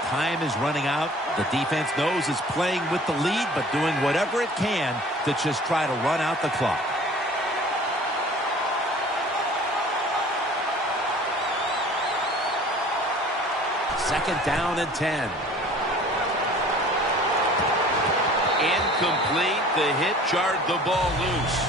Time is running out. The defense knows it's playing with the lead, but doing whatever it can to just try to run out the clock. Second down and 10. Incomplete. The hit jarred the ball loose.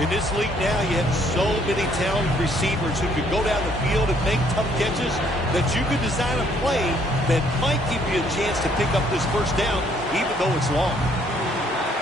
In this league now, you have so many talented receivers who can go down the field and make tough catches that you could design a play that might give you a chance to pick up this 1st down, even though it's long.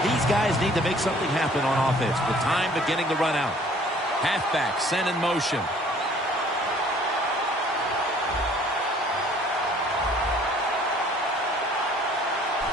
These guys need to make something happen on offense with time beginning to run out. Halfback sent in motion.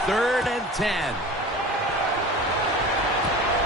Third and 10.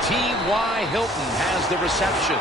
T.Y. Hilton has the reception.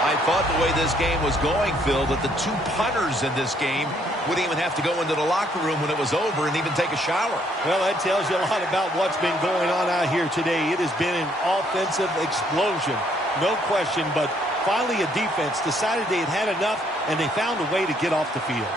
I thought the way this game was going, Phil, that the 2 punters in this game wouldn't even have to go into the locker room when it was over and even take a shower. Well, that tells you a lot about what's been going on out here today. It has been an offensive explosion, no question, but finally a defense decided they had had enough, and they found a way to get off the field.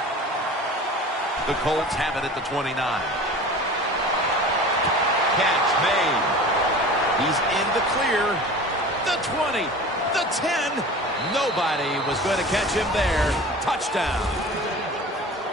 The Colts have it at the 29. Catch made. He's in the clear. The 20. The 10. Nobody was going to catch him there. Touchdown.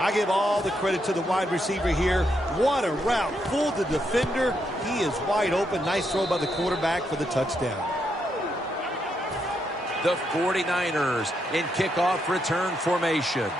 I give all the credit to the wide receiver here. What a route. Pulled the defender. He is wide open. Nice throw by the quarterback for the touchdown. The 49ers in kickoff return formation.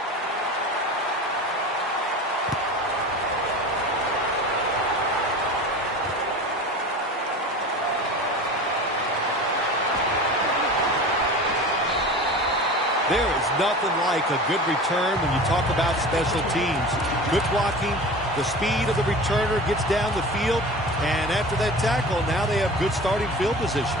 There is nothing like a good return when you talk about special teams. Good blocking, the speed of the returner gets down the field, and after that tackle, now they have good starting field position.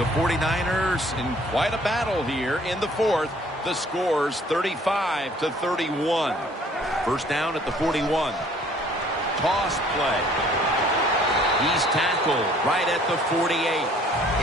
The 49ers in quite a battle here in the fourth. The score's 35-31. First down at the 41. Toss play. He's tackled right at the 48.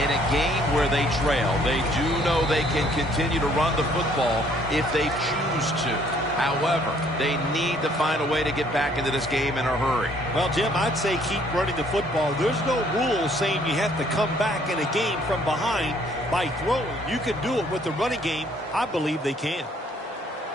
In a game where they trail, they do know they can continue to run the football if they choose to. However, they need to find a way to get back into this game in a hurry. Well, Jim, I'd say keep running the football. There's no rule saying you have to come back in a game from behind by throwing. You can do it with the running game. I believe they can.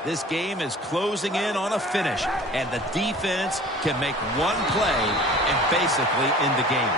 This game is closing in on a finish, and the defense can make one play and basically end the game.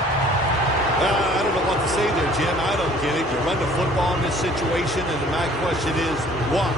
I don't know what to say there, Jim. I don't get it. You run the football in this situation, and my question is, why?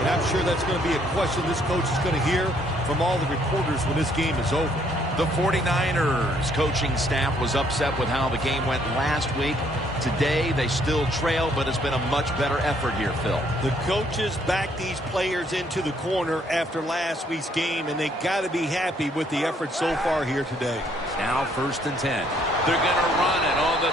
And I'm sure that's going to be a question this coach is going to hear from all the reporters when this game is over. The 49ers coaching staff was upset with how the game went last week. Today, they still trail, but it's been a much better effort here, Phil. The coaches backed these players into the corner after last week's game, and they got to be happy with the effort so far here today. Now 1st and 10. They're going to run it on the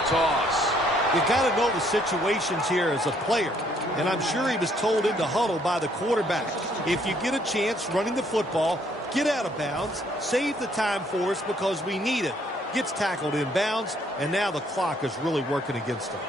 toss. You got to know the situations here as a player, and I'm sure he was told in the huddle by the quarterback. If you get a chance running the football, get out of bounds, save the time for us because we need it. Gets tackled in bounds, and now the clock is really working against him.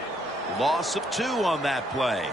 Loss of 2 on that play.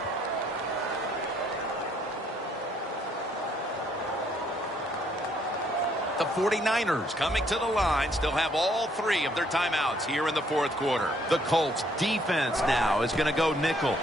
The 49ers coming to the line still have all 3 of their timeouts here in the fourth quarter. The Colts defense now is going to go nickel.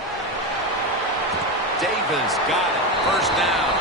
Davis got it. First down.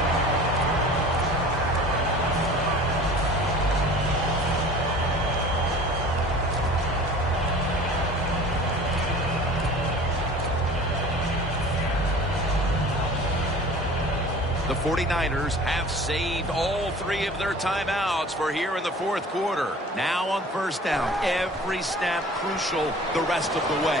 The 49ers have saved all 3 of their timeouts for here in the fourth quarter. Now on first down, every snap crucial the rest of the way.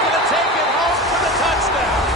Gonna take it home for the touchdown.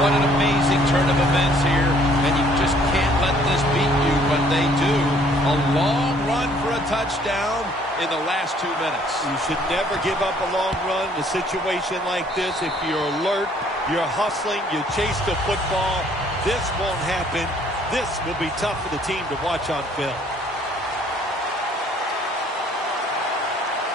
What an amazing turn of events here, and you just can't let this beat you, but they do. A long run for a touchdown in the last 2 minutes. You should never give up a long run in a situation like this. If you're alert, you're hustling, you chase the football, this won't happen. This will be tough for the team to watch on film.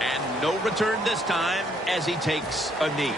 And no return this time as he takes a knee.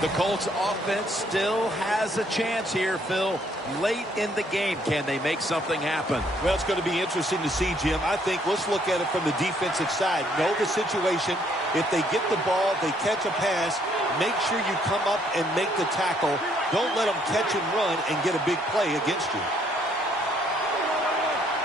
The Colts offense still has a chance here, Phil. Late in the game, can they make something happen? Well, it's going to be interesting to see, Jim. I think let's look at it from the defensive side. Know the situation. If they get the ball, they catch a pass, make sure you come up and make the tackle. Don't let them catch and run and get a big play against you.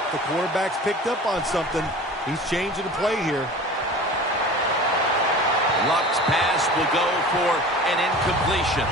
The quarterback's picked up on something. He's changing the play here. Luck's pass will go for an incompletion.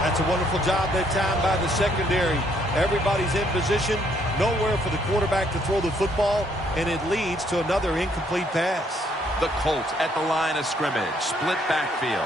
That's a wonderful job that time by the secondary. Everybody's in position. Nowhere for the quarterback to throw the football, and it leads to another incomplete pass. The Colts at the line of scrimmage. Split backfield.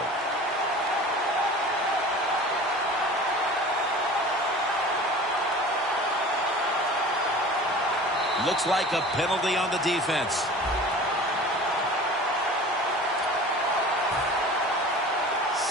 Looks like a penalty on the defense.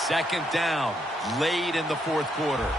Second down, late in the fourth quarter.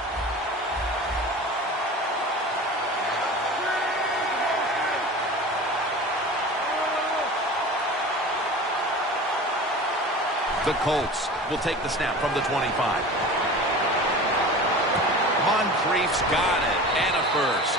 The Colts will take the snap from the 25. Moncrief's got it, and a first.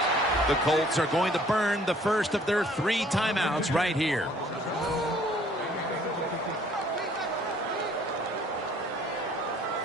The Colts are going to burn the first of their 3 timeouts right here.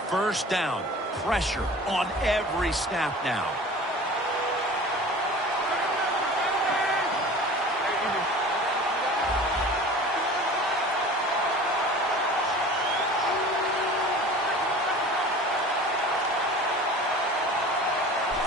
First down, pressure on every snap now.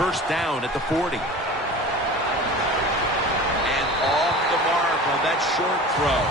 First down at the 40. And off the mark on that short throw.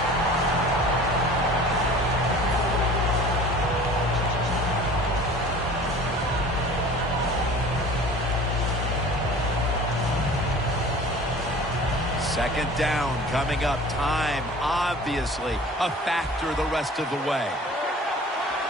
Second down coming up. Time, obviously, a factor the rest of the way.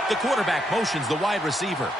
The quarterback motions the wide receiver.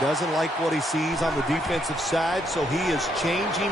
Doesn't like what he sees on the defensive side, so he is changing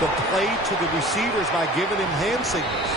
the play to the receivers by giving him hand signals.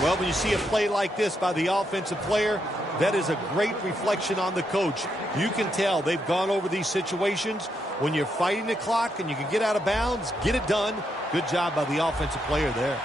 Well, when you see a play like this by the offensive player, that is a great reflection on the coach. You can tell they've gone over these situations. When you're fighting the clock and you can get out of bounds, get it done. Good job by the offensive player there.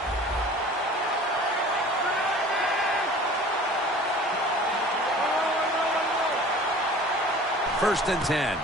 First and 10.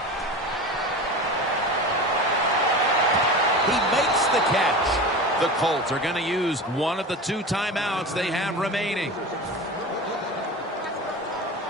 He makes the catch. The Colts are going to use one of the 2 timeouts they have remaining.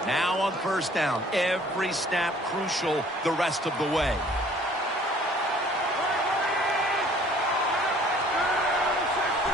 Now on first down. Every snap crucial the rest of the way.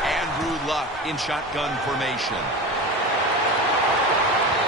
Andrew Luck in shotgun formation.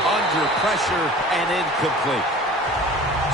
Under pressure and incomplete.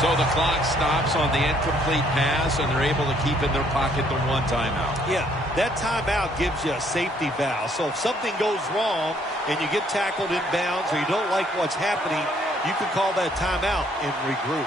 So the clock stops on the incomplete pass, and they're able to keep in their pocket the 1 timeout. Yeah, that timeout gives you a safety valve. So if something goes wrong and you get tackled in bounds or you don't like what's happening, you can call that timeout and regroup.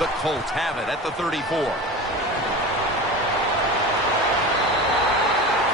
The Colts have it at the 34.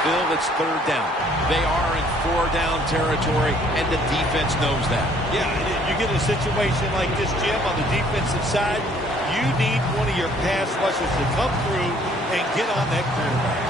Bill, it's third down. They are in 4-down territory, and the defense knows that. Yeah, you get a situation like this, Jim, on the defensive side, you need one of your pass rushers to come through and get on that quarterback.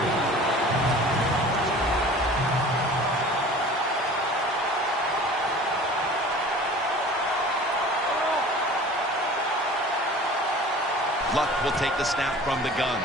Luck will take the snap from the gun.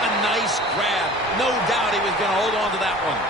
A nice grab. No doubt he was going to hold on to that one.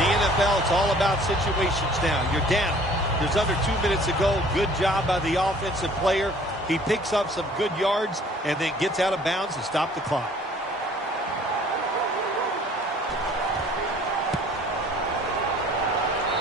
The NFL, it's all about situations now. You're down. There's under 2 minutes to go. Good job by the offensive player. He picks up some good yards and then gets out of bounds to stop the clock.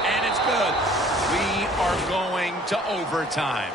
And it's good. We are going to overtime.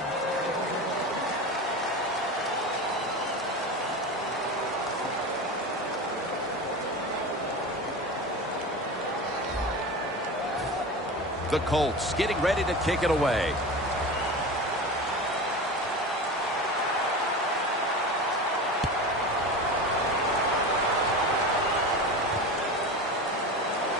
The Colts getting ready to kick it away.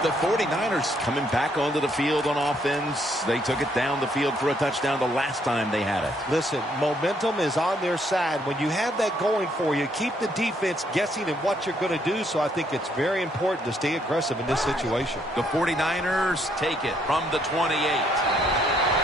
The 49ers coming back onto the field on offense. They took it down the field for a touchdown the last time they had it. Listen, momentum is on their side. When you have that going for you, keep the defense guessing at what you're going to do. So I think it's very important to stay aggressive in this situation. The 49ers take it from the 28.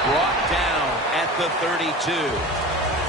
Brought down at the 32.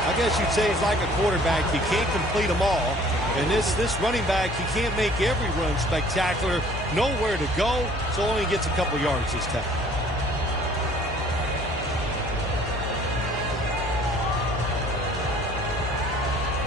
I guess you'd say he's like a quarterback. You can't complete them all. And this running back, he can't make every run spectacular. Nowhere to go, so only gets a couple yards this time.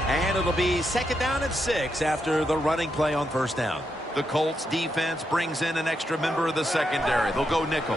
And it'll be second down and 6 after the running play on first down. The Colts defense brings in an extra member of the secondary. They'll go nickel.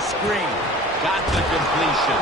Screen. Got the completion.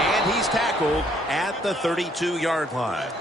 And he's tackled at the 32-yard line.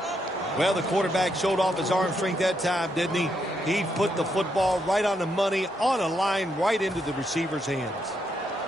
Well, the quarterback showed off his arm strength that time, didn't he? He put the football right on the money, on a line, right into the receiver's hands.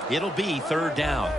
It'll be third down.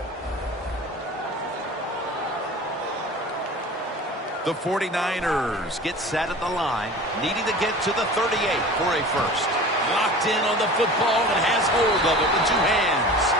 The 49ers get set at the line, needing to get to the 38 for a first. Locked in on the football and has hold of it with 2 hands.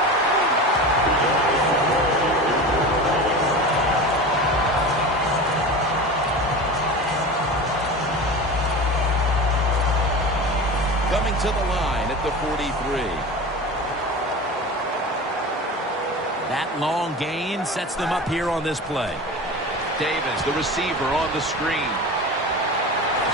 Coming to the line at the 43. That long gain sets them up here on this play. Davis, the receiver, on the screen.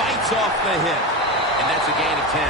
Fights off the hit. And that's a gain of 10.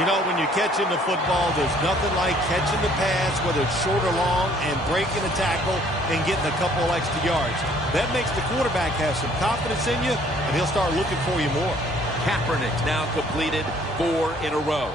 You know, when you're catching the football, there's nothing like catching the pass, whether it's short or long, and breaking a tackle and getting a couple extra yards. That makes the quarterback have some confidence in you, and he'll start looking for you more. Kaepernick now completed 4 in a row.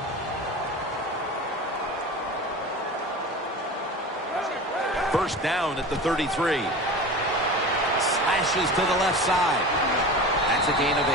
First down at the 33. Slashes to the left side. That's a gain of 8.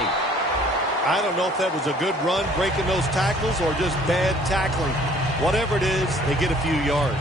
I don't know if that was a good run breaking those tackles or just bad tackling. Whatever it is, they get a few yards.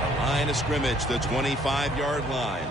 The line of scrimmage, the 25-yard line.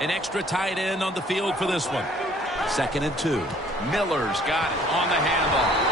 An extra tight end on the field for this one. 2nd and 2. Miller's got it on the handoff.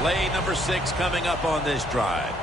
Play number 6 coming up on this drive.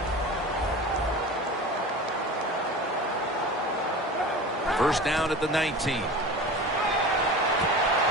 First down at the 19.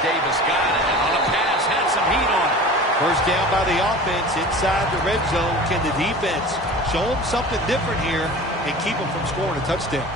Davis got it, and on a pass, had some heat on it. First down by the offense inside the red zone. Can the defense show them something different here and keep them from scoring a touchdown?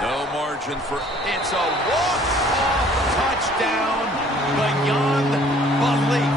No margin for... It's a walk-off touchdown beyond belief.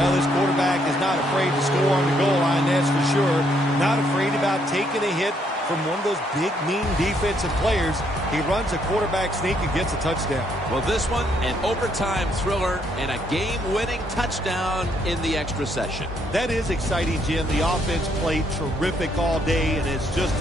Well, this quarterback is not afraid to score on the goal line, that's for sure. Not afraid about taking a hit from one of those big, mean defensive players. He runs a quarterback sneak and gets a touchdown. Well, this one, an overtime thriller and a game-winning touchdown in the extra session. That is exciting, Jim. The offense played terrific all day, and it's just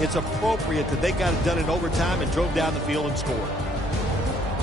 it's appropriate that they got it done in overtime and drove down the field and scored.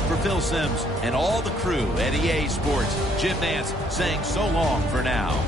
For Phil Simms and all the crew at EA Sports, Jim Nance saying so long for now.